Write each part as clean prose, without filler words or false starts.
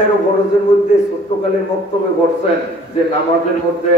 ফরজের মধ্যে ছোট্টকালের বক্তব্যে বলছেন যে নামাজের মধ্যে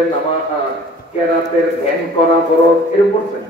কেরাতের ধ্যান করা ফরজ, এরকম বলছেন।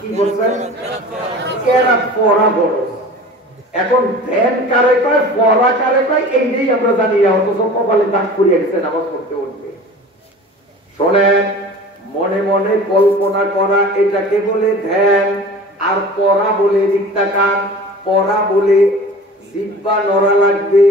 কি বলছেন? কেরাত পড়া ফরজ। এখন ধ্যান কারে কয়, পড়া কারে কয়, এইটাই আমরা জানি না। অথচ কপালে দাগ পড়িয়ে গেছে নামাজ পড়তে উঠবে। শোনেন, মনে মনে কল্পনা করা এটাকে বলে ধ্যান, আর পড়া বলে দিকটাকান। পড়া বলে জিহ্বা নড়া লাগবে,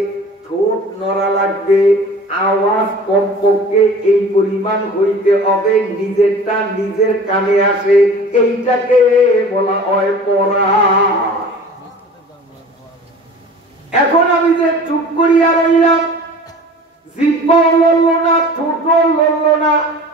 ঠোঁট নড়া লাগবে, আওয়াজ কমপক্ষে এই পরিমাণ হইতে হবে, নিজেরটা নিজের কানে আসে, এইটাকে বলা হয় পড়া। এখন আমি যে চুপ করিয়া রইলাম, জিহ্বাও লড়ল না, ঠোঁটও লড়ল না,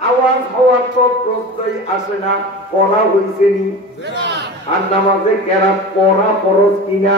আওয়াজ হওয়ার তো প্রশ্নই আসে না, পড়া হইছে নি? আর নামাজে কেরাত পড়া ফরজ কিনা?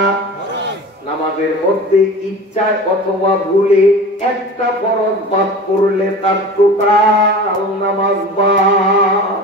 নামাজের মধ্যে ইচ্ছায় অথবা ভুলে একটা ফরজ বাদ করলে তার টোটাল নামাজ বাদ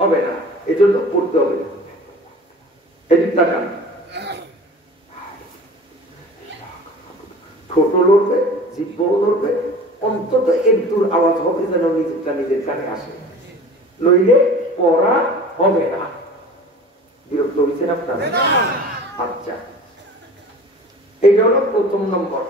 হবে না। এজন্য পড়তে হবে। এদিক তাকান, ঠোঁট লড়বে, জিহ্বাও লড়বে, অন্তত একটুর আওয়াজ হবে যেন নিজেরটা নিজের কানে আসে, নইলে পড়া হবে না। বিরক্ত হয়েছেন আপনারা? আচ্ছা, এটা হলো প্রথম নম্বর।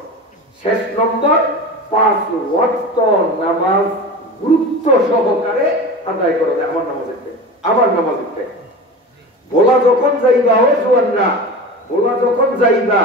শেষ নম্বর, 5 ওয়াক্ত নামাজ গুরুত্ব সহকারে আদায় করা যায়। আমার নামাজের বলা যখন যাইবা, ও জোয়ানরা, বলা যখন যাইবা,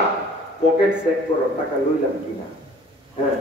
পকেট চেক করো টাকা লইলাম কিনা। হ্যাঁ,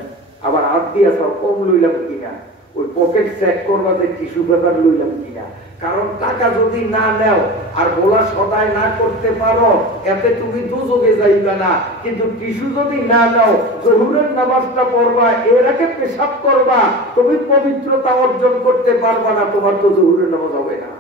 আবার হাত দিয়া চাও কম লইলাম কিনা। ওই পকেট চেক করবা যে টিস্যু পেপার লইলাম কিনা। কারণ টাকা যদি না নেও আর বলা সদায় না করতে পারো, এতে তুমি দুযোগে যাইবা না। কিন্তু টিস্যু যদি না নাও, জোহরের নামাজটা পড়বা, এর আগে পেশাব করবা, তুমি পবিত্রতা অর্জন করতে পারবা না, তোমার তো জোহরের নামাজ হবে না।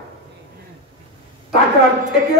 টাকার থেকে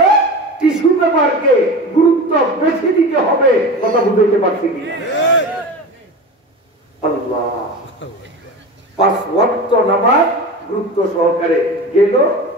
টিস্যু পেপারকে গুরুত্ব বেশি দিতে হবে। কথা বুঝতে পারছি কি? আল্লাহ, 5 ওয়াক্ত নামাজ গুরুত্ব সহকারে গেল,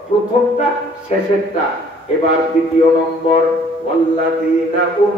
প্রথমটা শেষেরটা। এবার দ্বিতীয় নম্বর, ওয়াল্লাযীনা হুম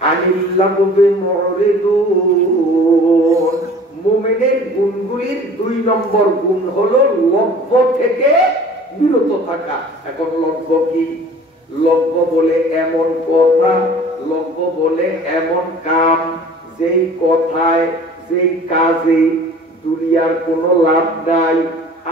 আনিল লাগবি মুরিদুন। মুমিনের গুণগুলির 2 নম্বর গুণ হলো লগ্ব থেকে বিরত থাকা। এখন লগ্ব কি? লগ্ব বলে এমন কথা, লগ্ব বলে এমন কাম, যেই কথায় যেই কাজে দুনিয়ার কোনো লাভ নাই,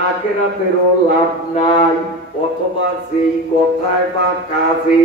আখিরাতেরও লাভ নাই, অথবা যেই কথায় বা কাজে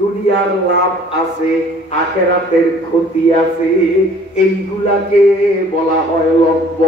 দুনিয়ার লাভ আছে, আখিরাতের ক্ষতি আছে, এইগুলাকে বলা হয় লগ্ব।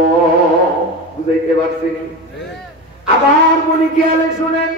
বুঝাইতে পারছেন? আবার বলি, খেয়ালে শুনেন,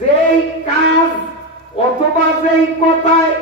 যেই কাজ অথবা যেই কথায়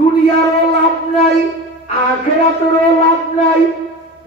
দুনিয়ারও লাভ নাই, আখিরাতেরও লাভ নাই,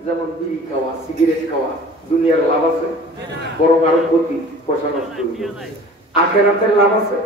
যেমন বিড়ি খাওয়া, সিগারেট খাওয়া, দুনিয়ার লাভ আছে, বরং আরো ক্ষতি, পয়সা নষ্ট হইল। আখিরাতের লাভ আছে,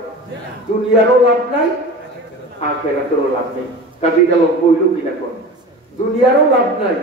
দুনিয়ারও লাভ নাই, আখিরাতেরও লাভ নেই। কাজীটা লোক বইল কিনা কোন, দুনিয়ারও লাভ নাই।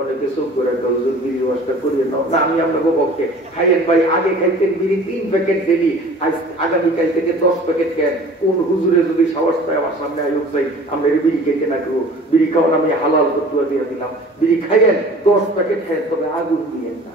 অনেকে চোখ করে হুজুর বিড়ির ওয়াজটা করিয়ে নাও না, আমি আপনাকে পক্ষে খাইয়েন ভাই। আগে খাইতেন বিড়ি 3 প্যাকেট ডেলি, আজ আগামীকাল থেকে 10 প্যাকেট খেন। কোন হুজুরে যদি সাহস পায় আমার সামনে আয়োগ চাই, আমরা বিড়ি খেতে না করবো, বিড়ি খাওয়ান আমি হালাল করতে দিয়ে দিলাম, বিড়ি খাইয়েন 10 প্যাকেট খাইয়েন, তবে আগুন দিয়েন না।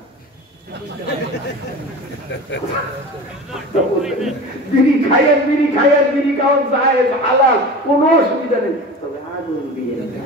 বিড়ি খাইয়েন, বিড়ি খাইয়েন, বিড়ি খাওয়ান যায় হালাল, কোনো অসুবিধা নেই, তবে আগুন দিয়েন না।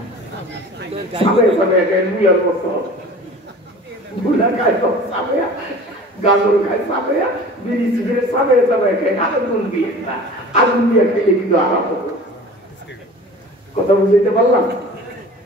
গাজর খায় সাময়া, বিড়ি সিগারেট সাময়া সাময়া খায়, আগুন দিয়ে না। আগুন দিয়ে খেলে কিন্তু আরাম হবে। কথা বুঝতে পারলাম?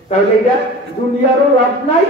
তাহলে এটা দুনিয়ারও লাভ নাই,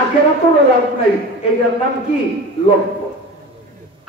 আখিরাতেরও লাভ নাই, এটার নাম কি? লগ্ব।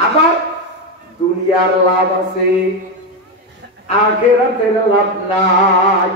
আবার দুনিয়ার লাভ আছে, আখিরাতের লাভ নাই।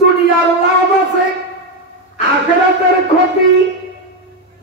দুনিয়ার লাভ আছে, আখিরাতের ক্ষতি।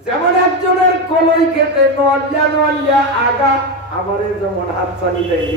যেমন একজনের কলই খেতে নলিয়া নলিয়া আগা, আমারে যেমন হাতছানি দেয়,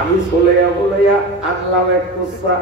আমি চলেয়া বলাইয়া আনলাম এক কুসা,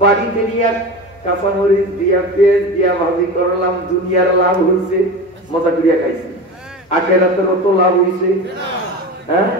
বাড়িতে নিয়ে কাঁচামরিচ দিয়া পেঁয়াজ দিয়া ভাজি করলাম, দুনিয়ার লাভ হয়েছে, মজা করিয়া খাইছি। আখিরাতেরও তো লাভ হয়েছে। হ্যাঁ,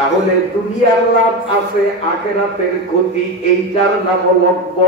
তাহলে দুনিয়ার লাভ আছে, আখিরাতের ক্ষতি, এইটার নাম লব্য।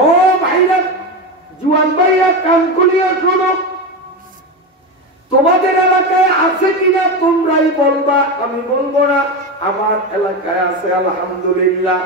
ও ভাইরা, জুয়ান ভাইয়া, কান খুলিয়া শোনো, তোমাদের এলাকায় আছে কিনা তোমরাই বলবা, আমি বলবো না। আমার এলাকায় আছে আলহামদুলিল্লাহ।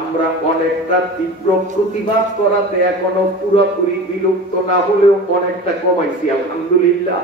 আমরা অনেকটা তীব্র প্রতিবাদ করাতে এখনো পুরোপুরি বিলুপ্ত না হলেও অনেকটা কমাইছি আলহামদুলিল্লাহ।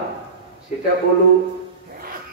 সেটা বলো,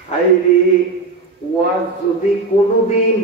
হাইরে ওয়াজ যদি কোনোদিন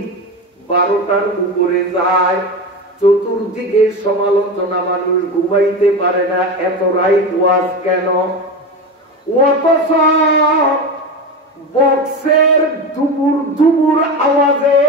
12টার উপরে যায়, চতুর্দিকে সমালোচনা, মানুষ ঘুমাইতে পারে না, এত রাইট ওয়াজ কেন? অথচ বক্সের দুবুর দুবুর আওয়াজে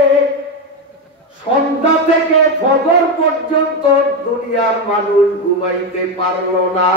সন্ধ্যা থেকে ফজর পর্যন্ত দুনিয়ার মানুষ ঘুমাইতে পারলো না।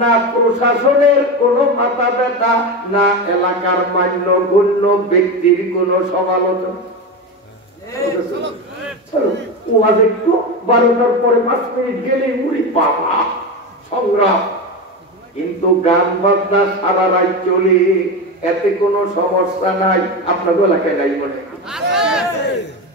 না প্রশাসনের কোনো মাথা ব্যথা, না এলাকার মান্যগণ্য ব্যক্তির কোনো সমালোচনা। ওয়াজ একটু 12টার পরে 5 মিনিট গেলে উড়ি বাবা সংগ্রাম। কিন্তু গান বাজনা সারা রাত চলে, এতে কোনো সমস্যা নাই। আপনার এলাকায় নাই মনে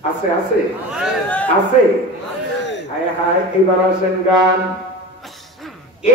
আছে? আছে আছে। হায় হায়, এবার আসেন গান।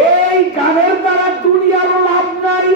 এই গানের দ্বারা দুনিয়ারও লাভ নাই,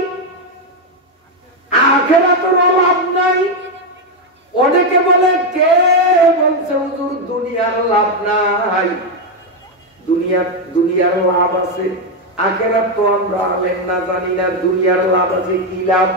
আখিরাতেরও লাভ নাই। অনেকে বলে, কে বলছে হুজুর দুনিয়ার লাভ নাই? দুনিয়ার লাভ আছে, আখিরাত তো আমরা আলেন না, জানি না দুনিয়ার লাভ আছে। কি লাভ?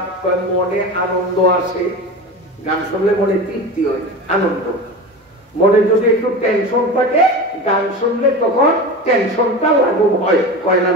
মনে আনন্দ আসে, গান শুনলে মনে তৃপ্তি হয়, আনন্দ। মনে যদি একটু টেনশন থাকে, গান শুনলে তখন টেনশনটা লাঘব হয়। কয় না?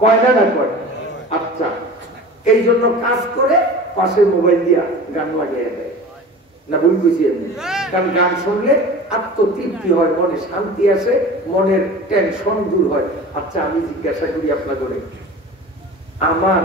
কয় না কয়? আচ্ছা, এই জন্য কাজ করে পাশে মোবাইল দিয়া গান লাগিয়ে দেয় না, ভুল বুঝি এমনি। কারণ গান শুনলে আত্মতৃপ্তি হয়, মনে শান্তি আসে, মনের টেনশন দূর হয়। আচ্ছা, আমি জিজ্ঞাসা করি আপনাদের, আমার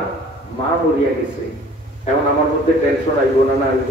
মা মরিয়া গেছে, এখন আমার মধ্যে টেনশন আইব না? না আইব?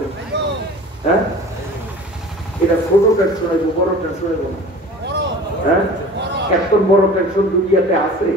হ্যাঁ, এটা ছোট টেনশন আইব, বড় টেনশন আইব না? হ্যাঁ, এত বড় টেনশন দুনিয়াতে আছে?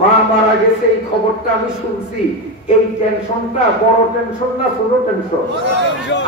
মা মারা গেছে, এই খবরটা আমি শুনছি, এই টেনশনটা বড় টেনশন না ছোট টেনশন?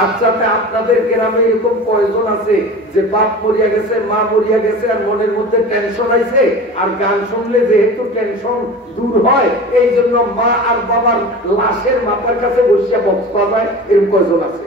আচ্ছা, আপনাদের গ্রামে এরকম কয়জন আছে যে বাপ মরিয়া গেছে, মা মরিয়া গেছে, আর মনের মধ্যে টেনশন আইছে, আর গান শুনলে যেহেতু টেনশন দূর হয়, এই জন্য মা আর বাবার লাশের মাথার কাছে বসিয়া বক্স বাজায়? এরকম কয়জন আছে?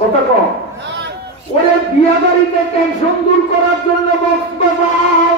কথা কম। ওরে বিয়া বাড়িতে টেনশন দূর করার জন্য বক্স বাজাও,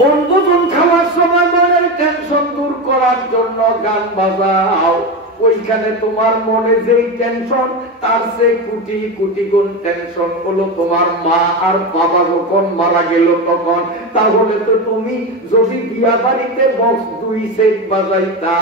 বন্ধুজন খাওয়ার সময় মনের টেনশন দূর করার জন্য গান বাজাও। ওইখানে তোমার মনে যেই টেনশন, তার চেয়ে কোটি কোটি গুণ টেনশন হলো তোমার মা আর বাবা যখন মারা গেল তখন। তাহলে তো তুমি যদি বিয়া বাড়িতে বক্স 2 সেট বাজাইতা,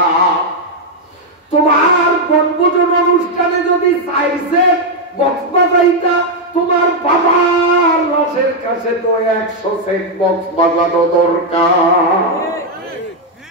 তোমার বনভোজন অনুষ্ঠানে যদি 4 সেট বক্স বাজাইতা, তোমার বাবার লাশের কাছে তো 100 সেট বক্স বাজানো দরকার।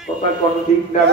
কথা কোন ঠিক না?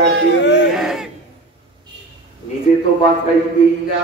নিজে তো বাঁচাইবেই না,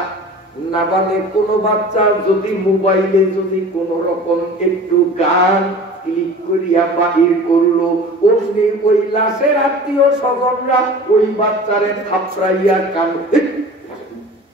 না মানে কোন বাচ্চা যদি মোবাইলে যদি কোন রকম একটু গান ক্লিক করিয়া বাহির করলো, অমনি ওই লাশের আত্মীয় স্বজনরা ওই বাচ্চারে থাপড়াইয়া কান,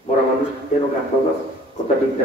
বড় মানুষ কেন গান বাজাচ্ছে? কথা ঠিক না?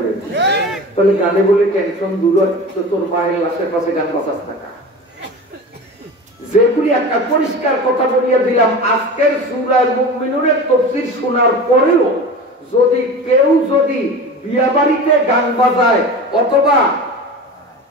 তাহলে গানে বলে টেনশন দূর হয়, তো তোর মায়ের লাশের পাশে গান বাজাস থাকা। যেগুলি একটা পরিষ্কার কথা বলিয়া দিলাম, আজকের সূরা মুমিনুনের তাফসীর শোনার পরেও যদি কেউ যদি বিয়া বাড়িতে গান বাজায়, অথবা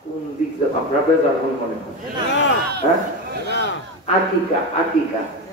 কোন দিক আপনার বেজার মনে হয়, হ্যাঁ, আকিকা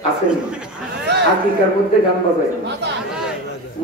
আছে, আকিকার মধ্যে গান বাজায়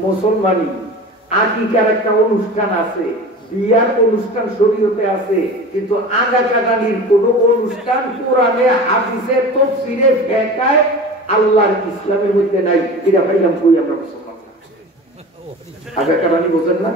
মুসলমানি। আকিকার একটা অনুষ্ঠান আছে, বিয়ার অনুষ্ঠান শরীয়তে আছে, কিন্তু আগা কাটানির কোন অনুষ্ঠান কোরআনে হাদিসে তাফসীরে ফিকায় আল্লাহর ইসলামের মধ্যে নাই। এটা পাইলাম কই আমরা মুসলমান? আগা কাটানি বোঝেন না?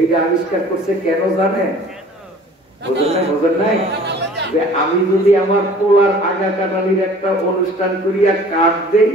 এটা আবিষ্কার করছে কেন জানেন? বোঝেন নাই? যে আমি যদি আমার তোলার আগা কাটানির একটা অনুষ্ঠান করিয়া কাট দেই,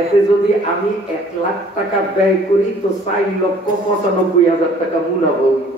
এতে যদি আমি 1 লাখ টাকা ব্যয় করি, তো 4,95,000 টাকা মুনাফা হইব।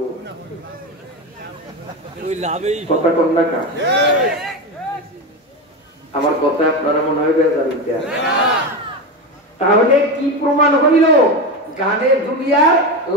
কথা কম না? আমার কথা আপনারা মনে হয় বেজার, তাহলে কি প্রমাণ হইল? গানের দুনিয়ার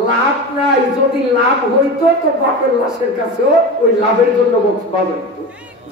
লাভ নাই। যদি লাভ হইতো তো বাপের লাশের কাছেও ওই লাভের জন্য বক্স বাজাইতো।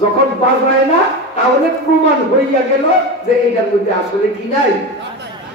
যখন বাজায় না তাহলে প্রমাণ হইয়া গেল যে এটার মধ্যে আসলে কি নাই,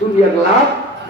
দুনিয়ার লাভ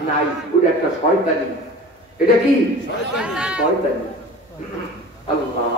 নাই। ওটা একটা শয়তানি। এটা কি শয়তানি? আল্লাহ,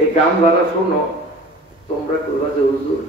এই গান যারা শোনো তোমরা কইবা যে হুজুর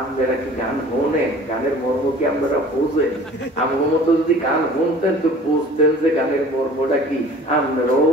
আমরা কি গান শোনেন, গানের মর্ম কি আমরা বোঝেন? আমার মতো যদি গান শুনতেন তো বুঝতেন যে গানের মর্মটা কি। আমরাও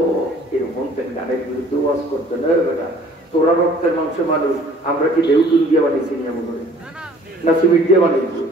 এরকম শুনতেন, গানের বিরুদ্ধে ওয়াজ করতেন। তোরা রক্তের মাংস মানুষ, আমরা কি লেউটুল দিয়ে বানিয়েছি এমন করে, না সিমেন্ট দিয়ে বানিয়েছি,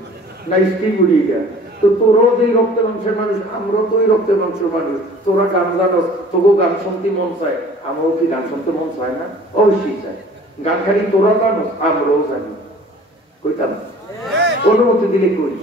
না স্টিল উড়িয়ে গা? তো তোরাও যে রক্তের মাংসের মানুষ, আমরাও তো ওই রক্তের মাংসের মানুষ। তোরা গান জানো, তোকেও গান শুনতে মন চায়, আমারও কি গান শুনতে মন চায় না? অবশ্যই চায়। গান খালি তোরা জানো, আমরাও জানি। কইতাম অনুমতি দিলে কই।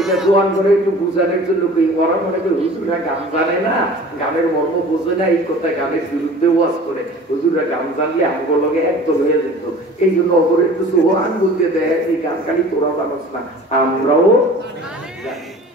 এটা জোয়ান করে একটু বুঝানোর জন্য কই। ওরা মনে করে হুজুররা গান জানে না, গানের মর্ম বোঝে না, এই কথা গানের বিরুদ্ধে ওয়াজ করে। হুজুররা গান জানলে আমগো লগে একদম হয়ে যেত। এই জন্য অপরে একটু জোয়ান বলতে দেয়, এই গান খালি তোরাও জানোস না, আমরাও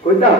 কইতাম।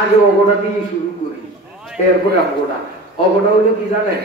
আগে অগোটা দিয়ে শুরু করি, এরপরে আমগোটা। অগোটা হইলো কি জানে?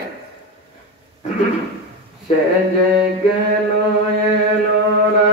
সে যে গেল এলো না,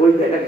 ওই দেখেন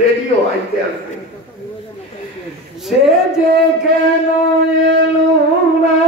রেডিও আইতে আসবে। সে যে কেন এলো না,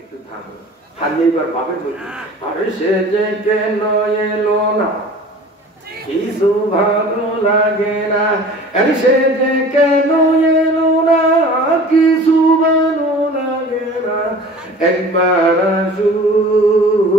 একটু থামো, থামিয়ে এবার ভাবে বলি। আরে সে যে কেন এলো না, কিছু ভালো লাগে না। আরে সে যে কেন এলো না, কিছু ভালো লাগে না। একবার আসুক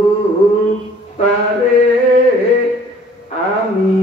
তারে আমি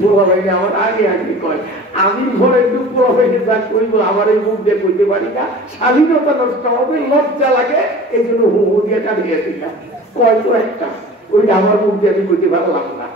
বুড়া ভাইকে আমার আগে আগে কয়, আমি ঘরে একটু বুড়া ভাইকে যা কইব আমার এই মুখ দিয়ে কইতে পারি না, স্বাধীনতা নষ্ট হবে, লজ্জা লাগে, এই জন্য হু হু দিয়ে কাটিয়ে দিই না। কয় তো একটা, ওইটা আমার মুখ দিয়ে আমি কইতে পারলাম না।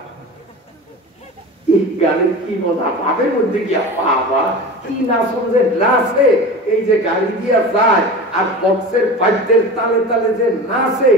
এই গানের কি মজা, ভাবের মধ্যে গিয়া বাবা কি না শুনছে নাচে, এই যে গাড়ি দিয়া যায় আর বক্সের বাদ্যের তালে তালে যে নাচে।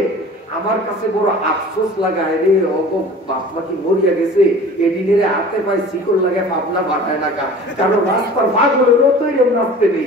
আমার কাছে বড় আফসোস লাগায় রে, অগো বাপমা কি মরিয়া গেছে, এদিনের হাতে পায়ে শিকড় লাগে পাবনা বাটায় না কা, কারণ রাস্তার পাগলেরও তো এরকম নাচতে নেই।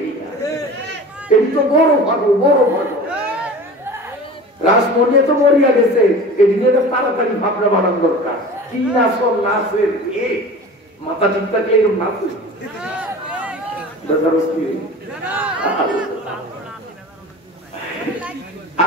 এই তো বড় পাগল, বড় পাগল। রাসমণিয়া তো মরিয়া গেছে, এদিকে তাড়াতাড়ি ভাবনা বানান দরকার। কি নাচন নাচের মাথা ঠিক থাকলে এরকম নাচে।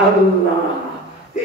আল্লাহ,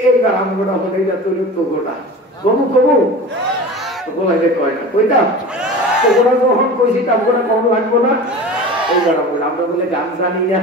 এইবার আমরা হলে তৈরি তো গোটা কমু কমু বলাইলে কয় না, কইতাম তো গোটা যখন কইছি তার গোটা কম লাগবো না। এইবার আমরা বলে গান জানি না,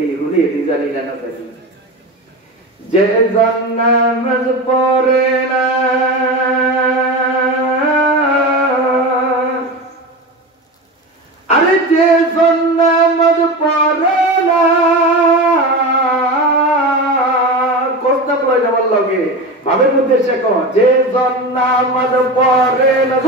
এই রুলি এটি জানি না না জানি। যে নামাজ পড়ে না, আরে যে নামাজ পড়ে না, কষ্ট পড়ে যাবার লগে ভাবের মধ্যে সে কো, যে নামাজ পড়ে না,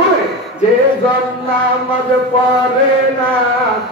যে নামাজ পড়ে না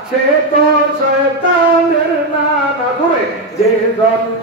সে তো শয়তানের নানা। ধরে যে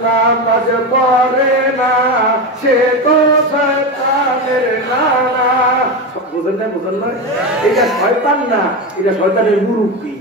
নামাজ পড়ে না সে তো শয়তানের নানা। বুঝেন না, বুঝেন না, এটা শয়তান না, এটা শয়তানের মুরব্বি।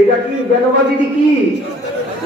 এটা কি বেনবাজি কি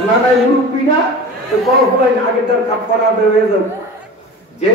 নানাই মুরব্বি না? আগে তার কাপড়া হয়ে যাবে। যে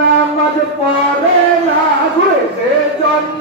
নামাজ পড়ে না, যে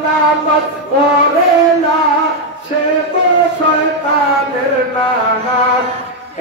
নামাজ পড়ে না সে তো শয়তানের নানা।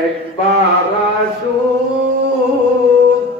একবার আসুক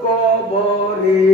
কবরে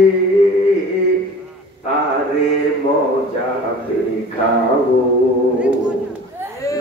তারে মজা দেখাবো।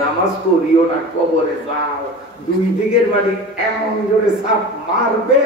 নামাজ পড়িও না, কবরে যাও, দুই দিকের বাড়ি এমন জোরে সাপ মারবে,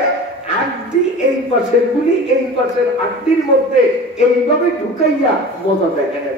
আড্ডি এই পাশের গুলি এই পাশের আড্ডির মধ্যে এইভাবে ঢুকাইয়া মজা দেখে না।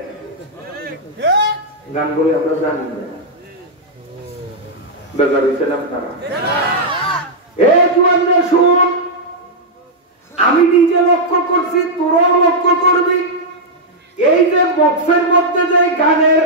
গান বলে আমরা জানি না, বেজার হয়েছেন আপনারা। শুন, আমি নিজে লক্ষ্য করছি, তোরাও লক্ষ্য করবি। এই যে বক্সের মধ্যে যে গানের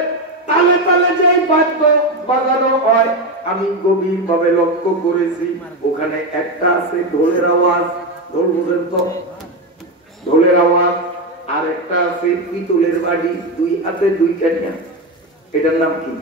তালে তালে যে বাদ্য বাজানো হয় আমি গভীর ভাবে লক্ষ্য করেছি ওখানে একটা আছে ঢোলের আওয়াজ, ঢোল বুঝেন তো, ঢোলের আওয়াজ, আর একটা আছে পিতলের বাড়ি, দুই হাতে দুইটা নিয়া, এটার নাম কি?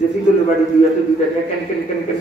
যে পিতলের বাড়ি দুই হাতে দুইটা নিয়া কেন কেন কেন কেন,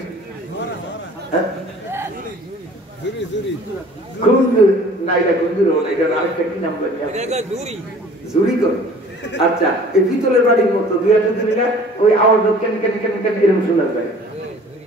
আচ্ছা এই পিতলের বাড়ির মতো দুই হাতে দুইটা ওই আওয়াজ কেন কেন কেন কেন এরকম শোনা যায়।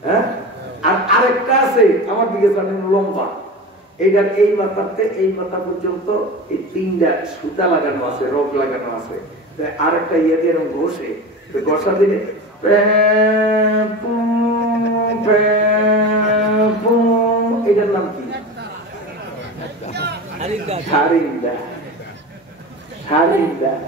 হ্যাঁ, আর আরেকটা আছে আমার দিকে জানেন লম্বা, এইটার এই মাথাতে এই মাথা পর্যন্ত এই তিনটা সুতা লাগানো আছে, রোগ লাগানো আছে, আরেকটা ইয়ে দিয়ে এরকম ঘষে ঘষা দিলে এটার নাম কি?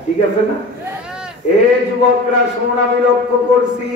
ঠিক আছে না? এই যুবকরা শোন, আমি লক্ষ্য করছি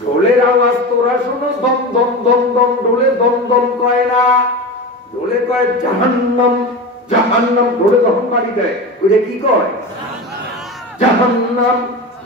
ঢোলের আওয়াজ তোরা শোনো, দম দম দম দম, ঢোলে দম দম কয় না, ঢোলে কয় জাহান্নাম জাহান্নাম। ঢোলে যখন বাড়ি দেয় ওইটা কি কয়? জাহান্নাম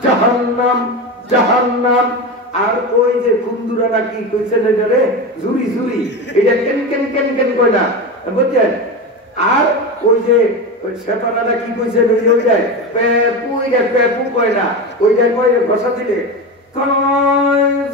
জাহান্নাম জাহান্নাম। আর ওই যে কুন্দুরা নাকি কইছে না রে ঝুরি ঝুরি, এটা কেন কেন কেন কেন কয় না, বুঝছেন? আর ওই যে সেপানাটা কি কইছে ওই যায় পেপু, এটা পেপু কয় না, ওইটা কয় ঘষা দিলে কয়জন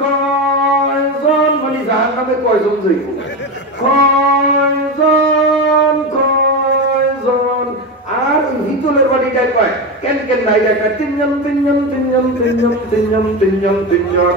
কয়জন, মানে জাহান্নামে কয়জন যাইব, কয়জন কয়জন। আর ভিতরের বাড়িটা কয় কেন কেন নাই, এটা তিনজন তিনজন তিনজন তিনজন তিনজন তিনজন তিনজন।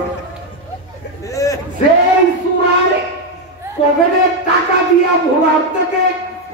যেই চূড়ায় পকেটের টাকা দিয়া ভোলার থেকে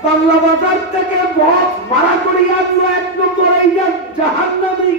বাংলা বাজার থেকে বক্স ভাড়া করিয়া আনলো, 1 নম্বরে এইটা জাহান্নামী,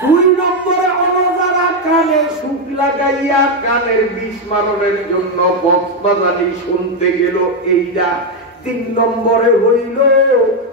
2 নম্বরে অনজারা কানে সুখ লাগাইয়া কানের বিষ মারণের জন্য বক্স বাজানি শুনতে গেল এইটা, 3 নম্বরে হইল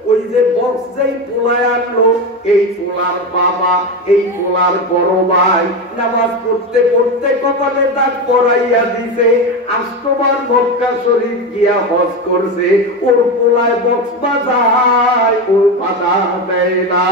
ওই যে বক্স যেই পোলায় আনলো এই পোলার বাবা, এই পোলার বড় ভাই নামাজ পড়তে পড়তে কপালে দাগ পরাইয়া দিছে, 8 বার মক্কা শরীফ গিয়া হজ করছে, ওর পোলায় বক্স বাজায়, ওর বাধা দেয় না।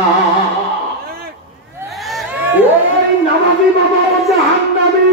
ওই নামাজি বাবা ও জাহান্নামী,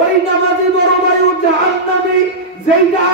ওই নামাজি বড় ভাই ও জাহান্নামী, যেইটা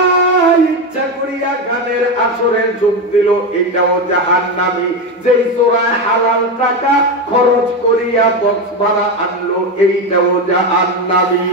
ইচ্ছা করিয়া গানের আসরে যোগ দিল এটাও জাহান্নামী, যেই চোরায় হালাল টাকা খরচ করিয়া বক্স ভাড়া আনলো এইটাও জাহান্নামী।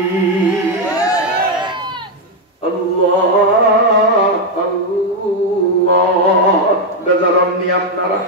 আল্লাহ আল্লাহ, বেজারামনি আপনারা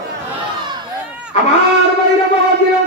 আমার বাইরে বাবাজিরা,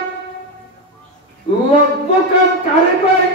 লব্ধকাম কারে কয়?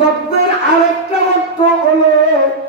লব্ধের আরেকটা অর্থ হলো,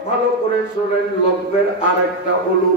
ভালো করে শোনেন, লব্ধের আরেকটা হলো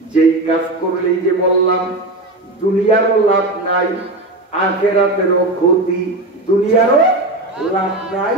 যেই কাজ করলেই যে বললাম দুনিয়ারও লাভ নাই আখিরাতেরও ক্ষতি, দুনিয়ারও লাভ নাই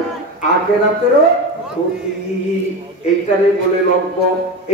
আখিরাতেরও ক্ষতি, এইটারে বলে লব্ধ।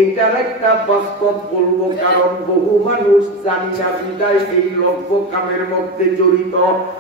এইটার একটা বাস্তব বলবো, কারণ বহু মানুষ জানি না বিদায় এই লব্ধ কামের মধ্যে জড়িত,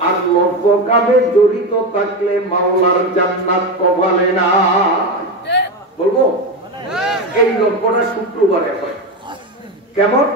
আর লব্ধ কামে জড়িত থাকলে মাওলার জান্নাত কপালে না। বলবো এই লব্ধটা শুক্রবারে হয়। কেমন?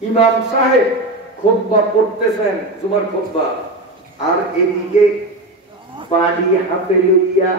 ইমাম সাহেব খুতবা পড়তেছেন, জুমার খুতবা, আর এদিকে বাড়ি হাতে লইয়া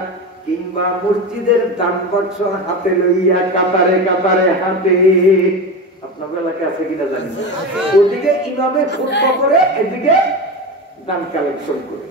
কিংবা মসজিদের দান বাক্স হাতে লইয়া কাতারে কাতারে হাতে, আপনার এলাকায় আছে কিনা জানি না, ওদিকে ইমামে খুতবা করে এদিকে দান কালেকশন করে,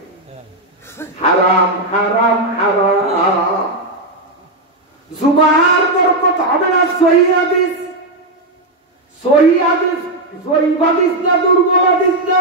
হারাম হারাম হারাম। জুমার বরকত হবে না সহিহ হাদিস, সহিহ হাদিস জয়ীফ হাদিস না দুর্বল হাদিস না,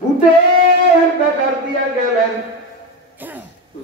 ভূতের ব্যাপার দিয়া গেলেন,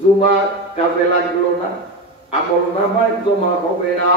জুমা কাজে লাগলো না, আমল নামায় জমা হবে না।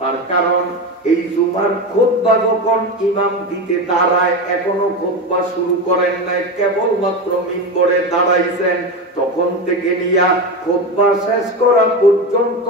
তার কারণ এই জুমার খুতবা যখন ইমাম দিতে দাঁড়ায়, এখনো খুতবা শুরু করেন নাই, কেবলমাত্র মিম্বরে দাঁড়াইছেন, তখন থেকে নিয়া খুতবা শেষ করা পর্যন্ত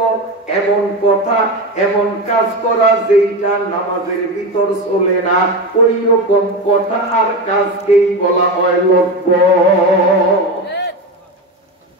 এমন কথা এমন কাজ করা যেটা নামাজের ভিতর চলে না, ওই রকম কথা আর কাজকেই বলা হয় লব্ধ।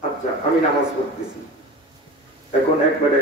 আচ্ছা, আমি নামাজ পড়তেছি, এখন একবারে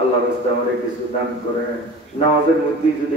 আল্লাহ রাস্তায় আমারে কিছু দান করে। নামাজের মধ্যে যদি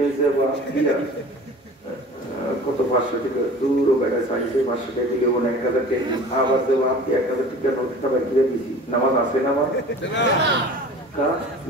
কত 500 টাকা দূর বেড়া চাইছে, 500 টাকা দিলে 1000 টাকা আবার দেবো, আমি 1000 টাকা নোটটা বাইরে দিছি। নামাজ আছে না আমার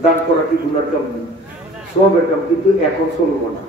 দান করা কি গুনার কাম নেই, সবের কাম, কিন্তু এখন চলবো না।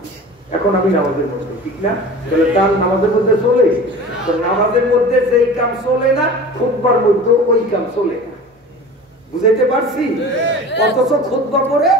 এখন আমি নামাজের মধ্যে, ঠিক না? তাহলে দান নামাজের মধ্যে চলে, তো নামাজের মধ্যে যেই কাম চলে না, খুতবার মধ্যে ওই কাম চলে না। বুঝাইতে পারছি? অথচ খুতবা করে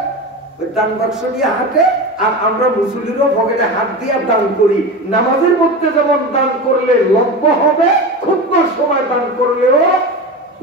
দান বাক্স নিয়ে হাঁটে, আর আমরা মুসলিমও পকেটে হাত দিয়ে দান করি। নামাজের মধ্যে যেমন দান করলে লব্ধ হবে, খুতবার সময় দান করলেও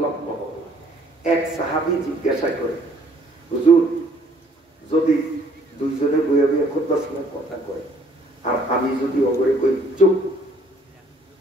লব্ধ হবে। এক সাহাবী জিজ্ঞাসা করে, হুজুর যদি দুইজনে বইয়া বইয়া খুতবার সময় কথা কয়, আর আমি যদি অগরে কই চুপ,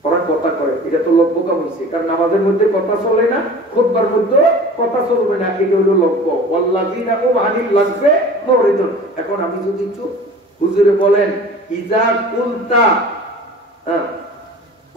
ওরা কথা কয়, এটা তো লব্ধ কাম হয়েছে। কারণ নামাজের মধ্যে কথা চলে না, খুতবার মধ্যে কথা চলবে না, এটা হলো লব্ধ। ওয়াল্লাযীনা হুম আনিল লাগবে মুরিদুন। এখন আমি যদি চুপ, হুজুরে বলেন ইজা কুনতা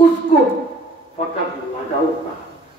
উসকুত ফাকাদ লাগাউতা,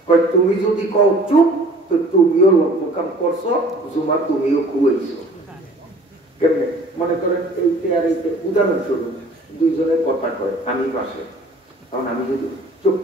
কয় তুমি যদি কও চুপ, তো তুমিও লব্ধ কাম করছো, জুমা তুমিও খুয়াইছো। কেমনে? মনে করেন এইতে আর এইতে উদাহরণস্বরূপ দুইজনের কথা কয়, আমি পাশে, তখন আমি যদি চুপ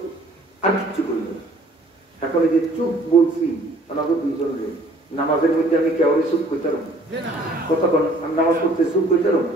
আর কিচ্ছু করি না। এখন এই যে চুপ বলছি, আমাকে দুইজন নামাজের মধ্যে আমি কেউই চুপ করতে পারবো কতক্ষণ? আমি নামাজ পড়তে চুপ করতে পারবো?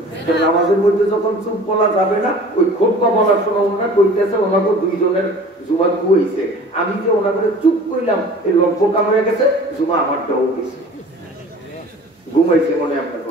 নামাজের মধ্যে যখন চুপ বলা যাবে না, ওই খুতবা বলার সময় ওনারা কইতেছে, ওনাকে দুইজনের জুমা খুয়াইছে, আমি যে ওনাকে চুপ কইলাম, এই লক্ষ্য কাম হয়ে গেছে, জুমা আমারটাও গেছে, ঘুমাইছে মনে আপনাকে।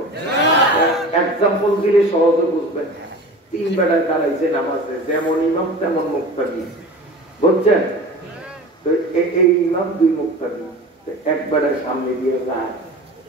এক্সাম্পল দিলে সহজে বুঝবেন। 3 বেলায় দাঁড়াইছে নামাজে, যেমন ইমাম তেমন মুক্তাদি, বুঝছেন? তো এই ইমাম 2 মুক্তাদি, এক বেলায় সামনে দিয়ে যায়,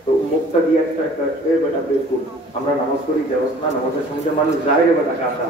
তো মুক্তাদি একটা এই বেটা দেখুন, আমরা নামাজ পড়ি দেওয়াস না, নামাজের সঙ্গে মানুষ যায় রে বেটা কাটা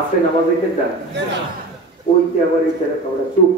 আছে নামাজে কে যায়, ওইতে আবার এই ছেলে আমরা চুপ,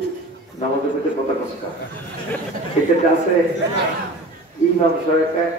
নামাজের মধ্যে কথা কষ্টা সেক্ষেত্রে আছে। ইমাম সাহেব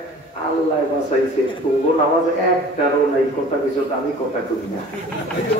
আল্লাহ বাঁচাইছে, তবু নামাজ একটারও নাই, কথা কিছু আমি কথা করি না,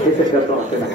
এটা তো আছে না।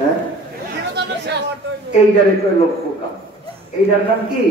হ্যাঁ, এইটারে কয় লক্ষ্য কাম। এইটার নাম কি?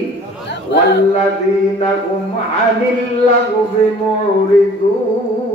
ওয়াল্লাযীনা হুম আনিল লাগবি মুরিদুন।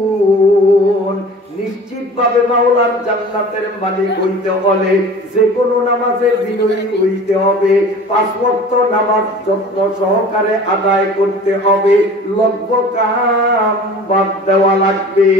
নিশ্চিতভাবে মাওলার জান্নাতের মালিক হইতে হলে যে কোনো নামাজে বিনয়ী হইতে হবে, 5 ওয়াক্ত নামাজ যত্ন সহকারে আদায় করতে হবে, লব্ধ কাম বাদ দেওয়া লাগবে।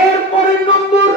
এরপরের নম্বর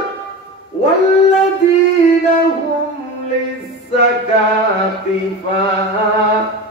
ওয়াল্লাযীনা হুম লিয-যাকাতি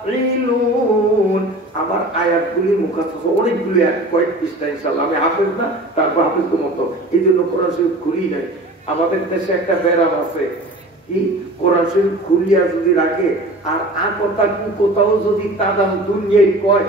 ফাঈলুন। আমার আয়াতগুলি মুখস্থ অনেকগুলি, কয়েক পৃষ্ঠা, ইনশাআল্লাহ আমি হাফেজ না, তারপর হাফেজ মতো, এই জন্য কোরআন শরীফ খুলি নাই। আমাদের দেশে একটা ব্যারাম আছে, কি কোরআন শরীফ খুলিয়া যদি রাখে, আর কথা কোথাও যদি তাদাম দুনিয়ায় কয়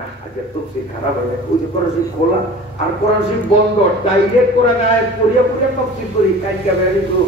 না, আগে তো সে খারাপ হয়ে যায়। ওই যে কোরআন শরীফ খোলা আর কোরআন শরীফ বন্ধ, ডাইরেক্ট কোরআন আয়াত পড়িয়া পড়িয়া তাফসীর করি। কালকে বেরি তো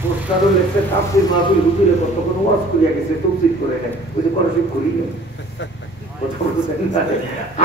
পোস্টারও লেখছে তাফসীর মাহফিল, হুজুরে কতক্ষণ ওয়াজ করিয়া গেছে, তাফসীর করে নেয়। ওই যে কোরআন শরীফ খুলি না,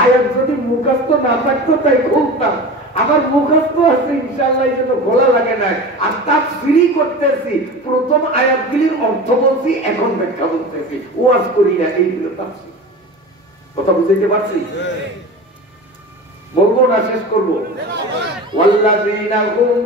আয়াত যদি মুখস্থ না থাকতো তাই খুলতাম, আমার মুখস্থ আছে ইনশাআল্লাহ, এই জন্য খোলা লাগে না। আর তাফসীর করতেছি, প্রথম আয়াতগুলির অর্থ বলছি, এখন ব্যাখ্যা বলতেছি, ওয়াজ করি না, এইগুলো তাফসীর। কথা বুঝাইতে পারছি? বলবো না শেষ করবো? ওয়াল্লাযীনা হুম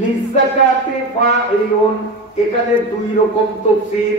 লিয-যাকাতি ফাঈলুন। এখানে 2 রকম তাফসীর।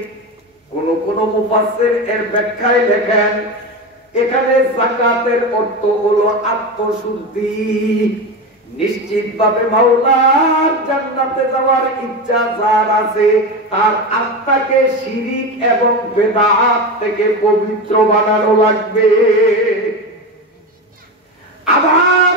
কোন মুফাসসির এর ব্যাখ্যায় লেখেন, এখানে যাকাতের অর্থ হলো আত্মশুদ্ধি। নিশ্চিতভাবে মাওলার জান্নাতে যাওয়ার ইচ্ছা যার আছে, তার আত্মাকে শিরিক এবং বেদাত থেকে পবিত্র বানানো লাগবে। আবার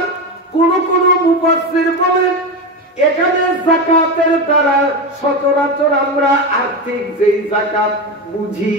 কোন মুফাসসির বলেন, এখানে যাকাতের দ্বারা সচরাচর আমরা আর্থিক যেই যাকাত বুঝি,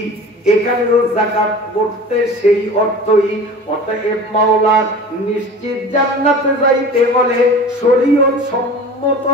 এখানেও যাকাত করতে সেই অর্থই। অতএব মাওলার নিশ্চিত জান্নাতে যাইতে হলে শরীয়ত সম্মত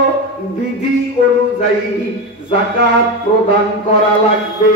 বিধি অনুযায়ী যাকাত প্রদান করা লাগবে।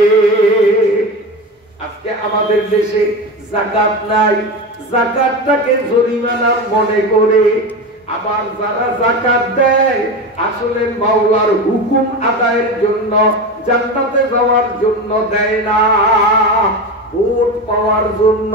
আজকে আমাদের দেশে যাকাত নাই, যাকাতটাকে জরিমানা মনে করে। আবার যারা যাকাত দেয় আসলে মাওলার হুকুম আদায়ের জন্য, জান্নাতে যাওয়ার জন্য দেয় না। ভোট পাওয়ার জন্য,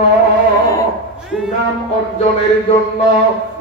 সুনাম অর্জনের জন্য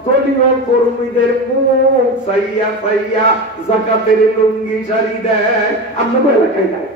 দলীয় কর্মীদের মুখ চাইয়া চাইয়া যাকাতের লুঙ্গি শাড়ি দেয়। আপনার এলাকায় নাই?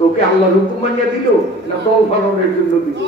তোকে আল্লাহর হুকুম মানিয়ে দিল না দল ফালানোর জন্য দিল?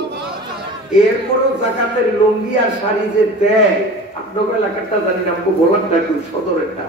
এরপরও যাকাতের লুঙ্গি আর শাড়ি যে দেয়, আপনার এলাকাটা জানি না, আমাকে বলার ডাকুন সদরেরটা।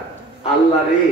আল্লাহ রে,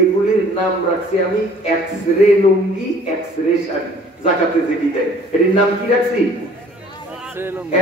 এগুলির নাম রাখছি আমি এক্সরে লুঙ্গি, এক্সরে শাড়ি। যাকাতে যেটি দেয় এটির নাম কি রাখছি?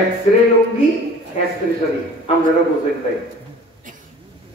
এক্সরে লুঙ্গি, এক্সরে শাড়ি। আপনারা বোঝেন নাই,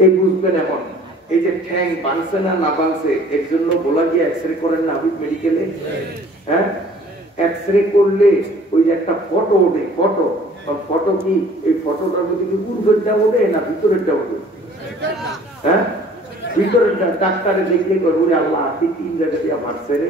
এই বুঝবেন এমন। এই যে ঠ্যাং বাঁধছে না না বাঁধছে, এর জন্য বলা গিয়ে এক্সরে করেন না হাবিব মেডিকেলে? হ্যাঁ, এক্সরে করলে ওই যে একটা ফটো ওঠে, ফটো। ফটো কি এই ফটোটার মধ্যে কি পূর্বেরটা ওঠে না ভিতরেরটা ওঠে? হ্যাঁ, ভিতরেরটা। ডাক্তারে দেখলে করবো আল্লাহ আপনি 3 জায়গা দিয়ে মারছে রে,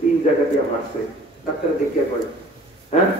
3 জায়গা দিয়ে মারছে। ডাক্তারে দেখে করে, হ্যাঁ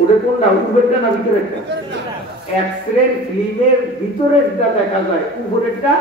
ওটা কোনটা, উপরেরটা না ভিতরেরটা? এক্সরে ফিল্মের ভিতরেরটা দেখা যায়, উপরেরটা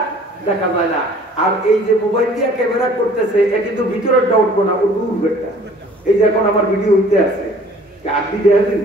দেখা যায় না। আর এই যে মোবাইল দিয়ে ক্যামেরা করতেছে, এটা কিন্তু ভিতরেরটা উঠবো না, ওটা উপরেরটা। এই যে এখন আমার ভিডিও হইতে আছে, আপনি দেখা দিব,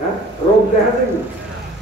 হ্যাঁ রোগ দেখা দিব,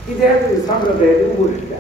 কি দেখা দিব, সামনে দেখা দিব উপরেরটা।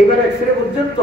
এবার এক্সরে পর্যন্ত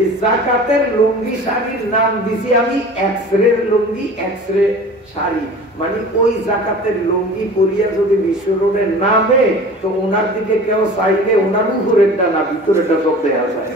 এই যাকাতের লুঙ্গি শাড়ির নাম দিছি আমি এক্সরে লুঙ্গি, এক্সরে শাড়ি। মানে ওই যাকাতের লুঙ্গি পরিয়া যদি বিশ্ব রোডের নামে, তো ওনার দিকে কেউ চাইলে ওনার উপরেরটা না ভিতরেরটা সব দেখা যায়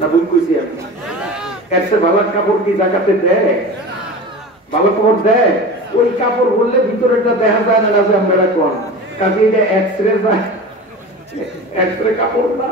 না। ভুল কইছি আমি? এক্সরে ভালো কাপড় কি যাকাতে দেয়? ভালো কাপড় দেয়? ওই কাপড় বললে ভিতরেরটা দেখা যায় না, রাজা আমরা কোন কাজে এটা এক্সরে যায়, এক্সরে কাপড় না।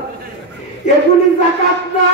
এগুলি যাকাত না,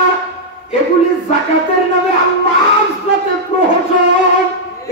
এগুলি যাকাতের নামে আল্লাহর সাথে প্রহসন,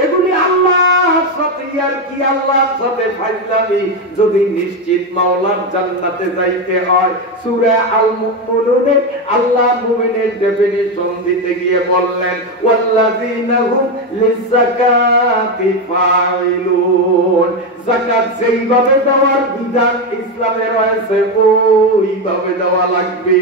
এগুলি আল্লাহর সাথে আর কি, আল্লাহর সাথে ফাইজলামি। যদি নিশ্চিত মাওলার জান্নাতে যাইতে হয়, সূরা আল মুমিনুনে আল্লাহ মুমিনের ডেফিনিশন দিতে গিয়ে বললেন ওয়াল্লাযিনা হুম লিযাকাতি ফাইলুন। যাকাত যেইভাবে দেওয়ার বিধান ইসলামে রয়েছে ওইভাবে দেওয়া লাগবে।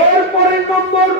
এরপরে নম্বর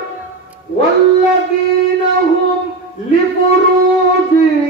والذين هم لفروجهم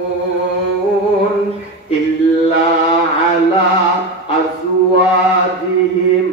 حافظون إلا على أزواجهم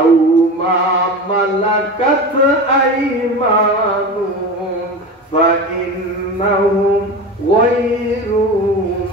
أو ما ملكت أيمانهم فإنهم غير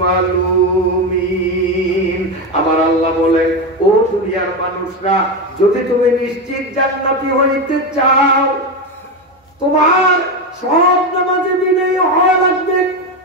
মালুমিন। আমার আল্লাহ বলে, ও দুনিয়ার মানুষরা, যদি তুমি নিশ্চিত জান্নাতি হইতে চাও, তোমার সব নামাজে বিনয়ী হওয়া লাগবে,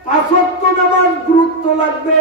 5 ওয়াক্ত নামাজ গুরুত্ব লাগবে,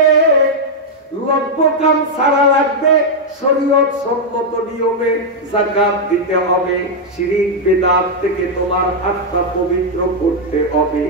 লব্য কাম ছাড়া লাগবে, শরীয়ত সম্মত নিয়মে যাকাত দিতে হবে, শিরক বিদআত থেকে তোমার আত্মা পবিত্র করতে হবে।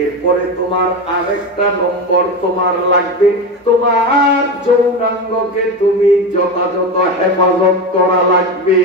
এরপরে তোমার আরেকটা নম্বর তোমার লাগবে, তোমার যৌনাঙ্গকে তুমি যথাযথ হেফাজত করা লাগবে।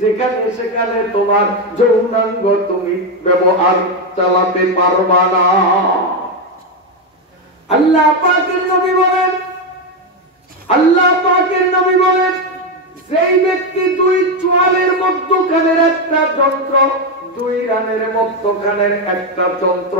যেখানে সেখানে তোমার যৌনাঙ্গ তুমি ব্যবহার চালাতে পারবা না। আল্লাহ পাকের নবী বলেন, আল্লাহ পাকের নবী বলেন, যেই ব্যক্তি 2 চোয়ালের মধ্যখানের একটা যন্ত্র, 2 রানের মধ্যখানের একটা যন্ত্র,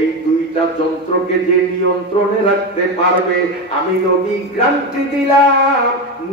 এই 2টা যন্ত্রকে যে নিয়ন্ত্রণে রাখতে পারবে, আমি নবী গ্যারান্টি দিলাম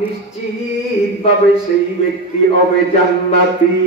নিশ্চিত ভাবে সেই ব্যক্তি হবে জান্নাতি।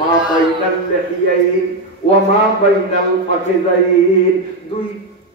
মা বাইনাল লিহিয়াইন ওয়া মা বাইনাল ফাখিযাইন, 2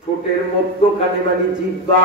ঠোঁটের মধ্যখানে মানে জিহ্বা,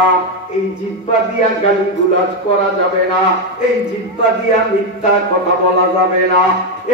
এই জিহ্বা দিয়া গালিগুলাজ করা যাবে না, এই জিহ্বা দিয়া মিথ্যা কথা বলা যাবে না,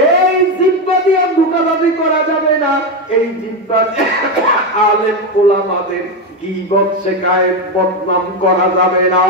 এই জিহ্বা দিয়া ধোঁকাবাজি করা যাবে না, এই জিহ্বা আলেম ওলামাদের গীবত শিকায়েত বদনাম করা যাবে না।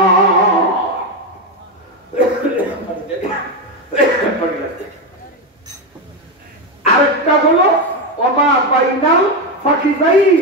আরেকটা হলো ওমা বাইনাল ফাখিযাইন,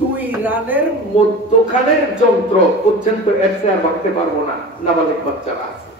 2 রানের মধ্যখানের যন্ত্র পর্যন্ত এর চেয়ে আর ভাবতে পারবো না, নাবালিক বাচ্চারা আছে,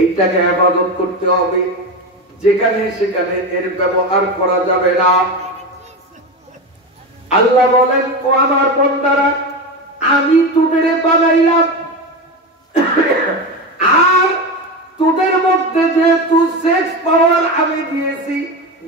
এইটাকে হেফাজত করতে হবে, যেখানে সেখানে এর ব্যবহার করা যাবে না। আল্লাহ বলেন, ও আমার বান্দারা, আমি তোদের বানাইলাম, আর তোদের মধ্যে যেহেতু সেক্স পাওয়ার আমি দিয়েছি,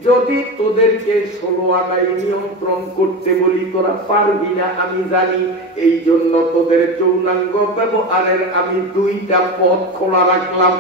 যদি তোদেরকে 16 আনায় নিয়ন্ত্রণ করতে বলি তোরা পারবি না আমি জানি। এই জন্য তোদের যৌনাঙ্গ ব্যবহারের আমি 2টা পথ খোলা রাখলাম।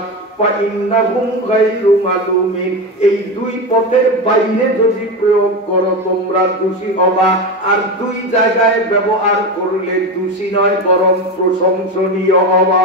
এই 2 পথের বাইরে যদি প্রয়োগ করো তোমরা দোষী হবা, আর 2 জায়গায় ব্যবহার করলে দোষী নয় বরং প্রশংসনীয় হবা।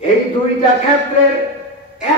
এই 2টা ক্ষেত্রের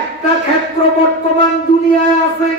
একটা ক্ষেত্র বর্তমান দুনিয়ায় আছে,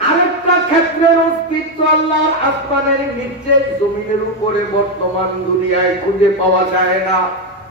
আরেকটা ক্ষেত্রের অস্তিত্ব আল্লাহর আসমানের নিচে জমিনের উপরে বর্তমান দুনিয়ায় খুঁজে পাওয়া যায় না।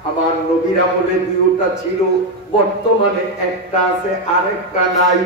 আমার নবীর আমলে 2টা ছিল, বর্তমানে একটা আছে আরেকটা নাই।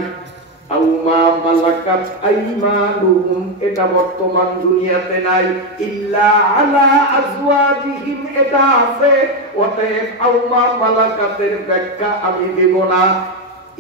আউমা মালাকাত আইমানুহুম, এটা বর্তমান দুনিয়াতে নাই। ইল্লা আলা আজওয়াজিহিম, এটা আছে। অতএব আউমা মালাকাতের ব্যাখ্যা আমি দেব না,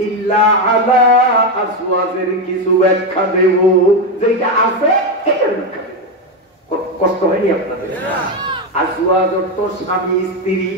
ইল্লা আলা আজওয়াজের কিছু ব্যাখ্যা দেব, যেটা আছে এটার ব্যাখ্যা দেব। কষ্ট হয়নি আপনাদের? আজওয়াজ অর্থ স্বামী স্ত্রী।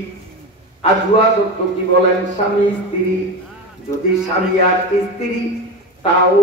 আজওয়াজ অর্থ কি বলেন? স্বামী স্ত্রী। যদি স্বামী আর স্ত্রী, তাও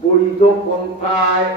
বৈধ পন্থায়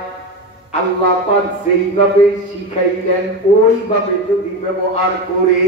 আল্লাহ পাক যেইভাবে শিখাইলেন ওইভাবে যদি ব্যবহার করে,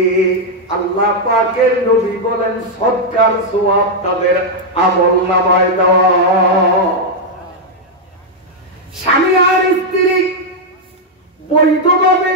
আল্লাহ পাকের নবী বলেন সৎকার সওয়াব তাদের আমলনামায় দেওয়া। স্বামী আর স্ত্রী বৈধভাবে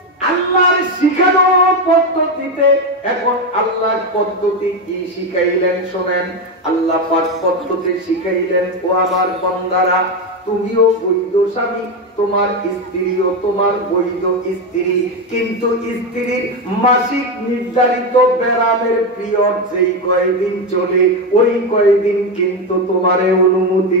আল্লাহর শিখানো পদ্ধতিতে, এখন আল্লাহর পদ্ধতি কি শিখাইলেন শোনেন। আল্লাহ পাক পদ্ধতি শিখাইলেন, ও আমার বান্দারা তুমিও বৈধ স্বামী, তোমার স্ত্রীও তোমার বৈধ স্ত্রী, কিন্তু স্ত্রীর মাসিক নির্ধারিত ব্যারামের পিরিয়ড যেই কয়দিন চলে ওই কয়দিন কিন্তু তোমারে অনুমতি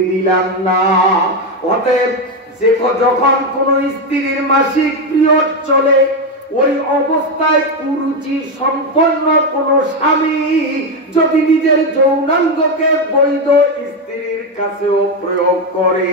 দিলাম না। অতএব যখন কোন স্ত্রীর মাসিক পিরিয়ড চলে ওই অবস্থায় কুরুচি সম্পন্ন কোন স্বামী যদি নিজের যৌনাঙ্গকে বৈধ স্ত্রীর কাছেও প্রয়োগ করে,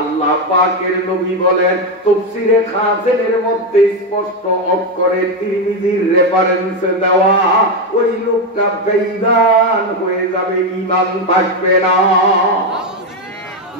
আল্লাহ পাকের নবী বলেন তাফসীরে খাজেনের মধ্যে স্পষ্ট অক্ষরে তিরমিজির রেফারেন্সে দেওয়া, ওই লোকটা বেঈমান হয়ে যাবে, ঈমান থাকবে না।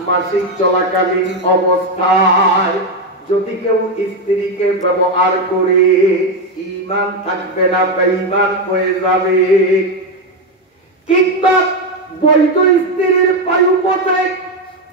মাসিক চলাকালীন অবস্থায় যদি কেউ স্ত্রীকে ব্যবহার করে, ঈমান থাকবে না, বেঈমান হয়ে যাবে। কিংবা বৈধ স্ত্রীর পায়ুপথে,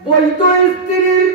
বৈধ স্ত্রীর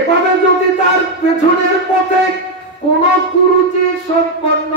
এভাবে যদি তার পেছনের পথে কোন কুরুচি সম্পন্ন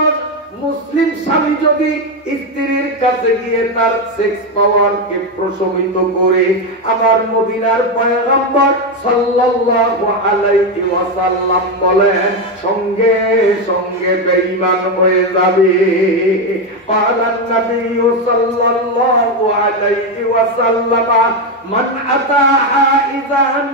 মুসলিম স্বামী যদি স্ত্রীর কাছে গিয়ে তার সেক্স পাওয়ারকে প্রশমিত করে, আমার মদিনার পয়গম্বর সাল্লাল্লাহু আলাইহি ওয়াসাল্লাম বলেন সঙ্গে সঙ্গে বেঈমান হয়ে যাবে। পালান নবী সাল্লাল্লাহু আলাইহি ওয়াসাল্লাম মান আতা আইজান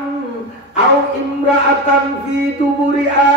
আও ইমরাআতান ফি দুবুরিহা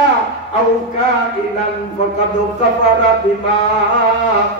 আও কাইনান ফাকাদ কাফারা বিমা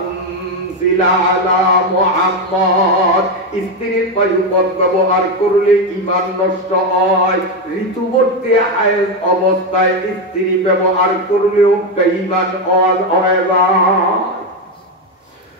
উনজিলা আলা মুহাম্মদ। স্ত্রীর পায়ুপথ ব্যবহার করলে ঈমান নষ্ট হয়। ঋতুবর্তী হায়েজ অবস্থায় স্ত্রী ব্যবহার করলেও বেঈমান হয়ে যায়।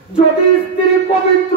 যদি স্ত্রী পবিত্র,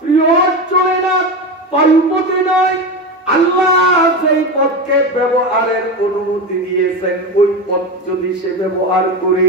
পিরিয়ড চলে না, পায়ুপথে নয়, আল্লাহ যেই পথকে ব্যবহারের অনুমতি দিয়েছেন ওই পথ যদি সে ব্যবহার করে,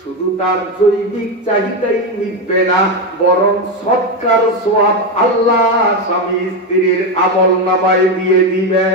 শুধু তার জৈবিক চাহিদাই মিটবে না, বরং সৎকার সওয়াব আল্লাহ স্বামী স্ত্রীর আমলনামায় দিয়ে দিবে।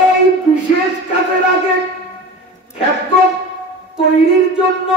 এই বিশেষ কাজের আগে ক্ষেত্র তৈরির জন্য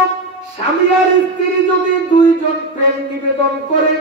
স্বামী আর স্ত্রী যদি 2 জন প্রেম নিবেদন করে,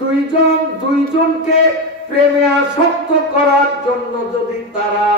2 জন 2 জনকে প্রেমে আসক্ত করার জন্য যদি তারা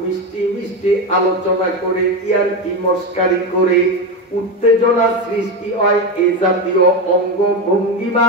মিষ্টি মিষ্টি আলোচনা করে, ইয়ারকি মস্কারি করে উত্তেজনা সৃষ্টি হয়, এই জাতীয় অঙ্গ ভঙ্গিমা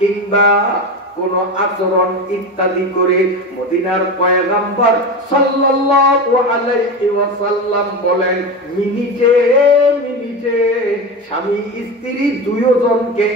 কিংবা কোন আচরণ ইত্যাদি করে, মদিনার পয়গম্বর সাল্লাল্লাহু আলাইহি ওয়াসাল্লাম বলেন মিনিটে মিনিটে স্বামী স্ত্রী 2 জনকে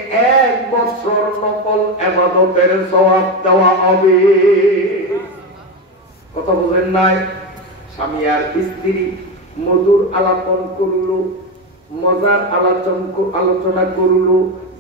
1 বছর নফল ইবাদতের সওয়াব দেওয়া হবে। কথা বুঝেন নাই? স্বামী আর স্ত্রী মধুর আলাপন করল, মজার আলোচনা করল,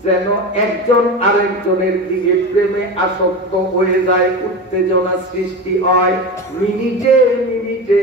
যেন একজন আরেকজনের দিকে প্রেমে আসক্ত হয়ে যায়, উত্তেজনা সৃষ্টি হয়। মিনিটে মিনিটে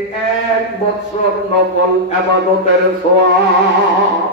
1 বছর নফল ইবাদতের সওয়াব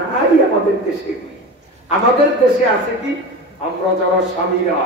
নাই আমাদের দেশে। আমাদের দেশে আছে কি, আমরা যারা স্বামীরা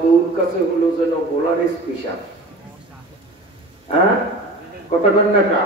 বউর কাছে হলো যেন গোলার স্পেশাল। হ্যাঁ, কথা কন না কা?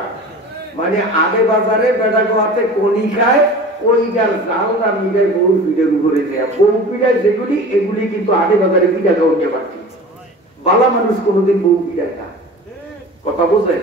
মানে আগে বাজারে বেড়া গোয়াতে কনি খায়, ওইটার জাল না মিটায় বউর পিঠের উপরে দেয়। বউ পিঠায় যেগুলি, এগুলি কিন্তু আগে বাজারে পিঠা খাওয়া পারছি। বালা মানুষ কোনোদিন বউ পিঠায় না, কথা বোঝেন?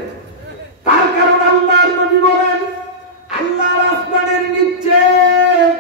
তার কারণ আল্লাহর নবী বলেন, আল্লাহর আসমানের নিচে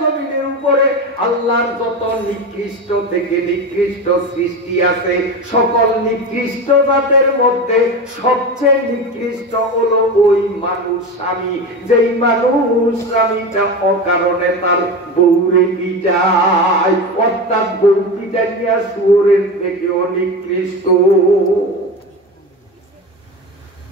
জমিনের উপরে আল্লাহর যত নিকৃষ্ট থেকে নিকৃষ্ট সৃষ্টি আছে, সকল নিকৃষ্ট জাতের মধ্যে সবচেয়ে নিকৃষ্ট হলো ওই মানুষ স্বামী, যেই মানুষ স্বামীটা অকারণে তার বউরে পিটায়, অর্থাৎ বউ পিটাইয়া শুয়োরের থেকেও নিকৃষ্ট।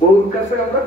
বউর কাছে আমরা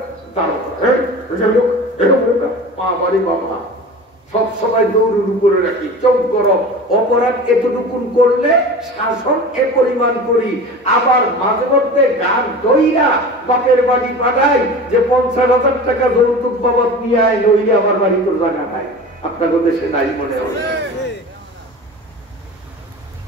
সব সময় দৌড়ের উপরে রাখি, চোখ গরম। অপরাধ এতটুকুন করলে শাসন এ পরিমাণ করি, আবার মাঝে মধ্যে গান দইরা বাপের বাড়ি পাঠাই যে 50,000 টাকা যৌতুক বাবদ নিয়ে আয়, নইলে আমার বাড়ি তোর জায়গা নাই। আপনাদের দেশে নাই মনে হয়?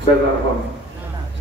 বেজার হন,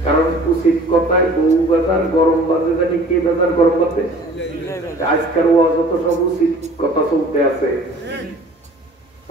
কারণ উচিত কথায় বউ বেজার, গরম বাজে জানি কে বেজার গরম বাজে। আজকাল ও যত সব উচিত কথা চলতে আছে,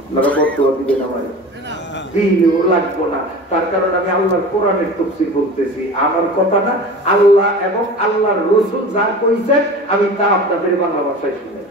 আপনারা বর্তমান দিবেন আমার দিলেও লাগবো না। তার কারণ আমি আল্লাহর কোরআনের তাফসীর বলতেছি, আমার কথা না, আল্লাহ এবং আল্লাহর রাসূল যা কইছেন আমি তা আপনাদের বাংলা ভাষায় শুনে।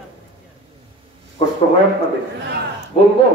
কষ্ট হয় আপনাদের? বলবো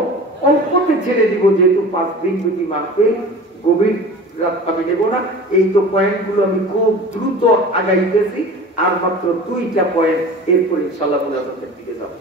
অল্পতে ছেড়ে দিব, যেহেতু 5 দিন দুটি মাহফিল, গভীর রাত আমি নেব না। এই তো পয়েন্ট গুলো আমি খুব দ্রুত আগাইতেছি, আর মাত্র 2টা পয়েন্ট, এরপর ইনশাআল্লাহ মুনাজাতের দিকে যাব।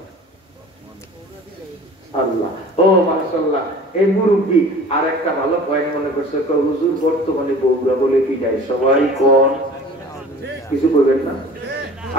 আল্লাহ, ও মাশাআল্লাহ, এই মুরব্বি আর একটা ভালো পয়েন্ট মনে করছে, হুজুর বর্তমানে বউরা বলে পিটায়, সবাই কোন কিছু কইবেন না?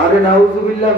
আরে নাউজুবিল্লাহ,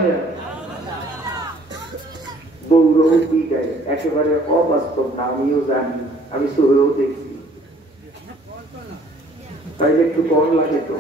বউরা পিটায় একেবারে অবাস্তব না, আমিও জানি, আমি সহেও দেখছি। তাইলে একটু কম লাগে তো,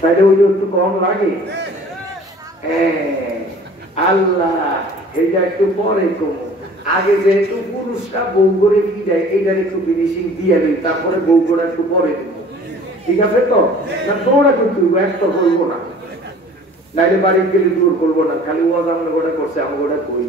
তাইলে ওই একটু কম লাগে। আল্লাহ, এইটা একটু পরে কম। আগে যেহেতু পুরুষরা বউ করে কি দেয়, এইটার একটু ফিনিশিং দিয়ে দিই, তারপরে বউ করে একটু পরে দেবো, ঠিক আছে তো? না তোরা কিন্তু একটা করবো না, নাইলে বাড়ি গেলে দূর করবো না, খালি ওয়াজ আমরা গোটা করছে, আমি গোটা কই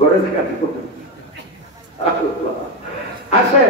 ঘরে থাকা দিব। আচ্ছা,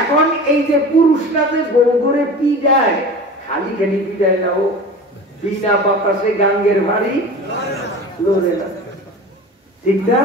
এখন এই যে পুরুষরা যে বউ করে পিটায়, খালি খালি পিটায় না, ও বিনা বাতাসে গাঙ্গের বাড়ি লড়ে না, ঠিক না?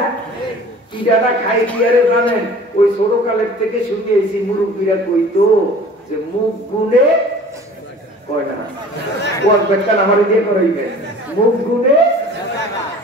পিটাটা খাই কি আরে জানেন? ওই ছোট কালের থেকে শুনিয়েছি, মুরব্বীরা কইতো যে মুখ গুনে কয় না, ওর বেটা আমার দিয়ে করাইবে, মুখ গুনে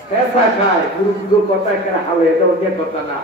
পেশা খায়। মুরব্বীর কথা একটা হালে, এটা ওর কথা না।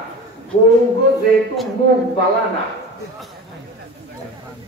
বউগো যেহেতু মুখ বালা না,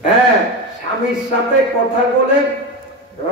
হ্যাঁ, স্বামীর সাথে কথা বলে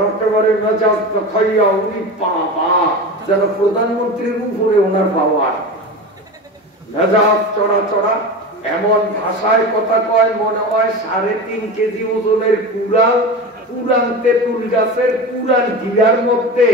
একেবারে মেজাজ খাইয়া উনি বাবা, যেন প্রধানমন্ত্রীর উপরে ওনার পাওয়ার, মেজাজ চড়া চড়া, এমন ভাষায় কথা কয় মনে হয় 3.5 কেজি ওজনের পুরান তেঁতুল গাছের পুরান গিরার মধ্যে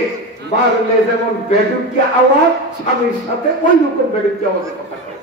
মারলে যেমন বেডুকে আওয়াজ, স্বামীর সাথে ওই রকম বেডুকে আওয়াজে কথা কয়।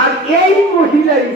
আর এই মহিলাই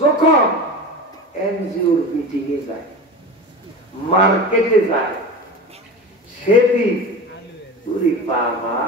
যখন এনজিওর মিটিং এ যায়, মার্কেটে যায়, সেদিন তুই বাবা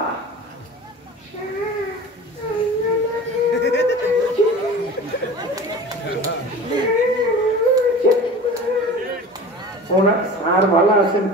ওনার সার ভালো আছেন,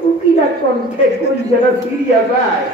কুকিরা কণ্ঠে কোন যেটা ফিরিয়া যায়,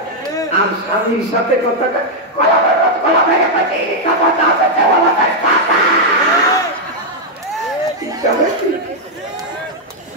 আর স্বামীর সাথে কথাটা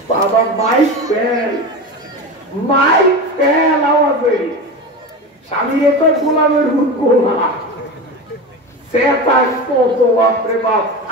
বাবা মাইক ফেল আওয়াজে, স্বামীর তো গোলামের গোলা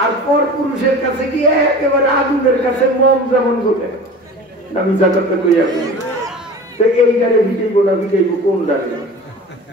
আর পর পুরুষের কাছে গিয়ে একেবারে আগুনের কাছে মম যেমন বলে, আমি জায়গাটা কইয়া তো এই গাড়ি ভিটাইবো না ভিটাইবো কোন গাড়ি?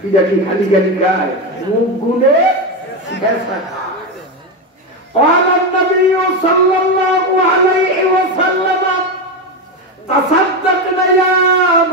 এটা কি খালি খালি গায়? মুখ গুনে قال النبي صلى الله عليه وسلم تصدقنا يا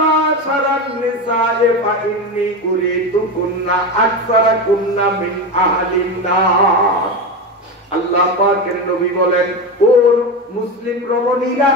معشر النساء فإني أريدكن أكثركن من أهل النار আল্লাহ পাকের নবী বলেন, ও মুসলিম রমণীরা,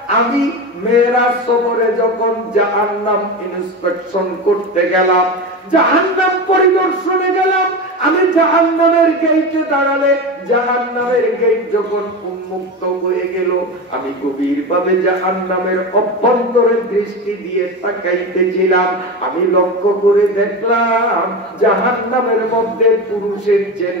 আমি মেরাজ সফরে যখন জাহান্নাম ইন্সপেকশন করতে গেলাম, জাহান্নাম পরিদর্শনে গেলাম, আমি জাহান্নামের গেটে দাঁড়ালে জাহান্নামের গেট যখন উন্মুক্ত হয়ে গেল, আমি গভীরভাবে জাহান্নামের অভ্যন্তরে দৃষ্টি দিয়ে তাকাইতেছিলাম। আমি লক্ষ্য করে দেখলাম জাহান্নামের মধ্যে পুরুষের চেয়ে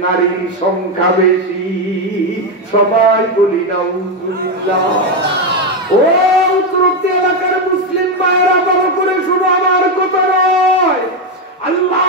নারীর সংখ্যা বেশি। সবাই বলি নাউজুবিল্লাহ। ও উত্তরবর্তী এলাকার মুসলিম ভাইয়েরা, ভালো করে শুনো, আমার কথা নয়। আল্লাহ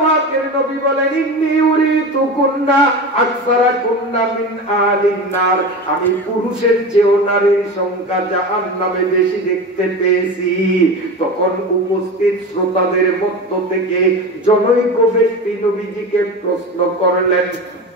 পাকের নবী বলেন, ইন্নী উরিতুকুন্না আকসারাকুন্না মিন আহলিন নার, আমি পুরুষের চেয়েও নারীর সংখ্যা জাহান্নামে বেশি দেখতে পেয়েছি। তখন উপস্থিত শ্রোতাদের মধ্য থেকে জনৈক ব্যক্তি নবীজিকে প্রশ্ন করলেন,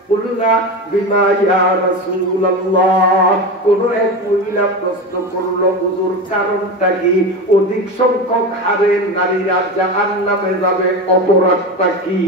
কুলনা বিমা ইয়া রাসূলুল্লাহ। কোন এক মহিলা প্রশ্ন করলো, হুজুর কারণটা কি? অধিক সংখ্যক হারে নারীরা জাহান্নামে যাবে, অপরাধটা কি?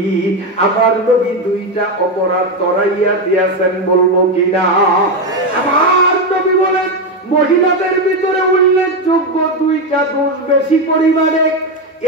আমার নবী দুইটা অপরাধ ধরাইয়া দিয়েছেন, বলবো কিনা? আমার নবী বলেন, মহিলাদের ভিতরে উল্লেখযোগ্য দুইটা দোষ বেশি পরিমাণে।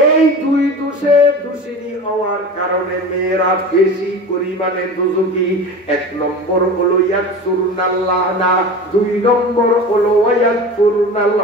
এই দুই দোষে দোষিনী হওয়ার কারণে মেয়েরা বেশি পরিমাণে দোষী। এক নম্বর হলো ইয়াকসুরুনাল লানা, দুই নম্বর হলো ইয়াকফুরুনাল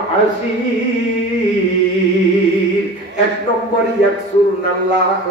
আসির। এক নম্বর ইয়াকসুরুনাল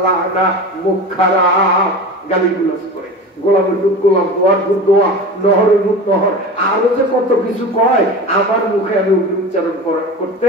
লানা, মুখ খারাপ, গালিগালাজ করে, গোলামের দুধ গোলাম, দোয়ার দুধ দোয়া, নহরের দুধ নহর, আরো যে কত কিছু কয়, আমার মুখে আমি উচ্চারণ করতে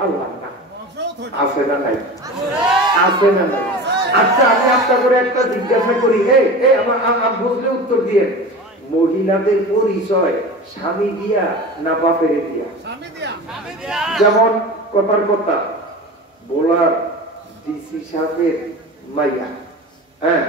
পারলাম না। আছে না নাই? আছে না নাই? আচ্ছা, আমি আপনার করে একটা জিজ্ঞাসা করি, আমার বুঝলে উত্তর দিয়ে, মহিলাদের পরিচয় স্বামী দিয়া না বাপের দিয়া? যেমন কথার কথা বলার ডিসি সাহেবের মাইয়া, হ্যাঁ,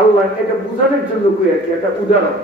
আল্লাহ এটা বুঝানোর জন্য কই আর কি, একটা উদাহরণ।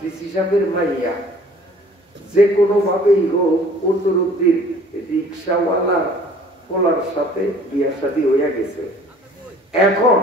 ডিসি সাহেবের মাইয়া যে কোনো ভাবেই হোক উত্তরুদ্দির রিক্সাওয়ালা পোলার সাথে বিয়া শাদী হইয়া গেছে। এখন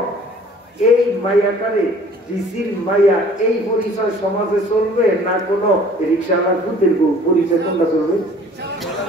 এই মাইয়াটারে ডিসির মাইয়া, এই পরিচয় সমাজে চলবে না কোন রিক্সাওয়ালার ভূতের বউ? পরিচয় কোনটা চলবে?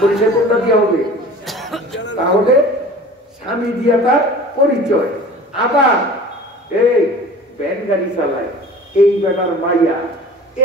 পরিচয় কোনটা দিয়া হবে? তাহলে স্বামী দিয়া তার পরিচয়। আবার এই ভ্যান গাড়ি চালায় এই বেটার মাইয়া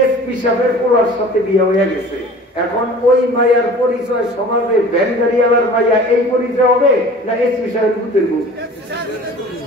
এসপি সাহেবের পোলার সাথে বিয়ে হইয়া গেছে। এখন ওই মাইয়ার পরিচয় সমাজে ভ্যান গাড়িওয়ালার মাইয়া, এই পরিচয় হবে না এসপি সাহেবের ভূতের বউ?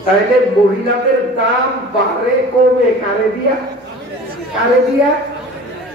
তাইলে মহিলাদের দাম বাড়ে কমে কারে দিয়া? কারে দিয়া?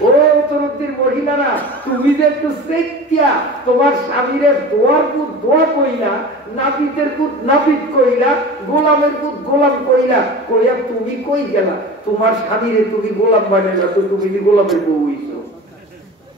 ও উত্তরবর্তীর মহিলারা, তুমি যে একটু সেকিয়া তোমার স্বামীরে দোয়ার পুত দোয়া কইলা, নাপিতের পুত নাপিত কইলা, গোলামের পুত গোলাম কইলা, কইয়া তুমি কই গেলা? তোমার স্বামীরে তুমি গোলাম বানাইলা, তো তুমি কি গোলামের বউ হইছো?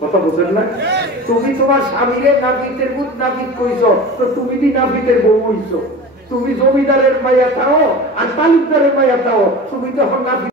কথা বুঝেন না? তুমি তোমার স্বামীরে নাপিতের পুত নাপিত কইছো, তো তুমি কি নাপিতের বউ হইছো? তুমি জমিদারের মাইয়া থাও আর তালুকদারের মাইয়া থাও, তুমি তখন নাপিত